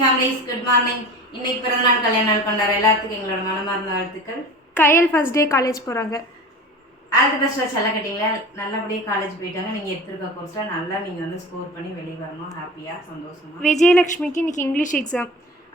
Families good morning. இன்னைக்கு பிறந்தநாள் கல்யாண நாள் கொண்டாடுற எல்லாத்துக்கும் எங்களோட மனமார்ந்த வாழ்த்துக்கள். கையல் ஃபர்ஸ்ட் டே காலேஜ் போகிறாங்க. ஆல் தி பெஸ்ட் செல்ல கட்டிங்களா, நல்லபடியாக காலேஜ் போயிட்டாங்க. நீங்கள் எடுத்துருக்க கோர்ஸில் நல்லா நீங்கள் வந்து ஸ்கோர் பண்ணி வெளியே வரணும், ஹாப்பியாக சந்தோஷமா. விஜயலக்ஷ்மிக்கு இன்னைக்கு English exam.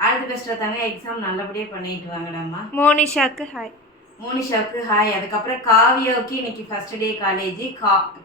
All the best தாங்க, எக்ஸாம் நல்லபடியாக பண்ணிட்டு வாங்கடாம்மா. மோனிஷாக்கு ஹாய். மோனிஷாவுக்கு ஹாய். அதுக்கப்புறம் காவியாவுக்கு இன்னைக்கு ஃபர்ஸ்ட் டே காலேஜ்,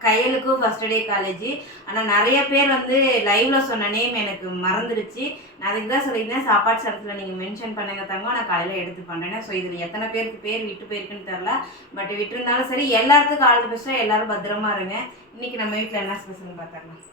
கையலுக்கும் ஃபர்ஸ்ட் டே காலேஜ். ஆனால் நிறைய பேர் வந்து லைவ்ல சொன்ன நேம் எனக்கு மறந்துடுச்சு. நான் அதுக்கு தான் சொல்லியிருந்தேன் சாப்பாடு சரத்தில் நீங்கள் மென்ஷன் பண்ணுங்க தாங்க, நான் காலையில் எடுத்து பண்ணுறேன். ஸோ இதில் எத்தனை பேருக்கு பேர் விட்டு போயிருக்குன்னு தெரில, பட் விட்டுருந்தாலும் சரி எல்லாத்துக்கும் ஆல் தி பெஸ்ட்டாக எல்லாரும் பத்திரமா இருங்க. இன்னைக்கு நம்ம வீட்டில் என்ன ஸ்பெஷல்னு பார்த்துக்கலாம்.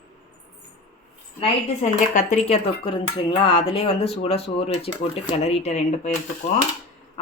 நைட்டு செஞ்ச கத்திரிக்காய் தொக்கு இருந்துச்சுங்களா, அதுலேயே வந்து சூடாக சோறு வச்சு போட்டு கிளறிட்டேன் 2 பேர்த்துக்கும்.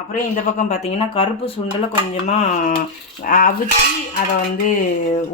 அப்புறம் இந்த பக்கம் பார்த்தீங்கன்னா கருப்பு சுண்டலை கொஞ்சமாக அவிச்சு அதை வந்து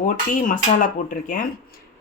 ஓட்டி மசாலா போட்டிருக்கேன்.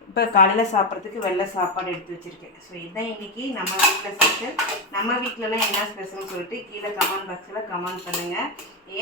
இப்போ காலையில் சாப்பிட்றதுக்கு வெள்ளை சாப்பாடு எடுத்து வச்சுருக்கேன். ஸோ இதுதான் இன்றைக்கி நம்ம வீட்டில் ஸ்பெஷல். நம்ம வீட்டிலலாம் என்ன ஸ்பெஷல்னு சொல்லிட்டு கீழே கமெண்ட் பாக்ஸில் கமெண்ட் பண்ணுங்கள்.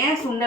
ஏன் சுண்டல்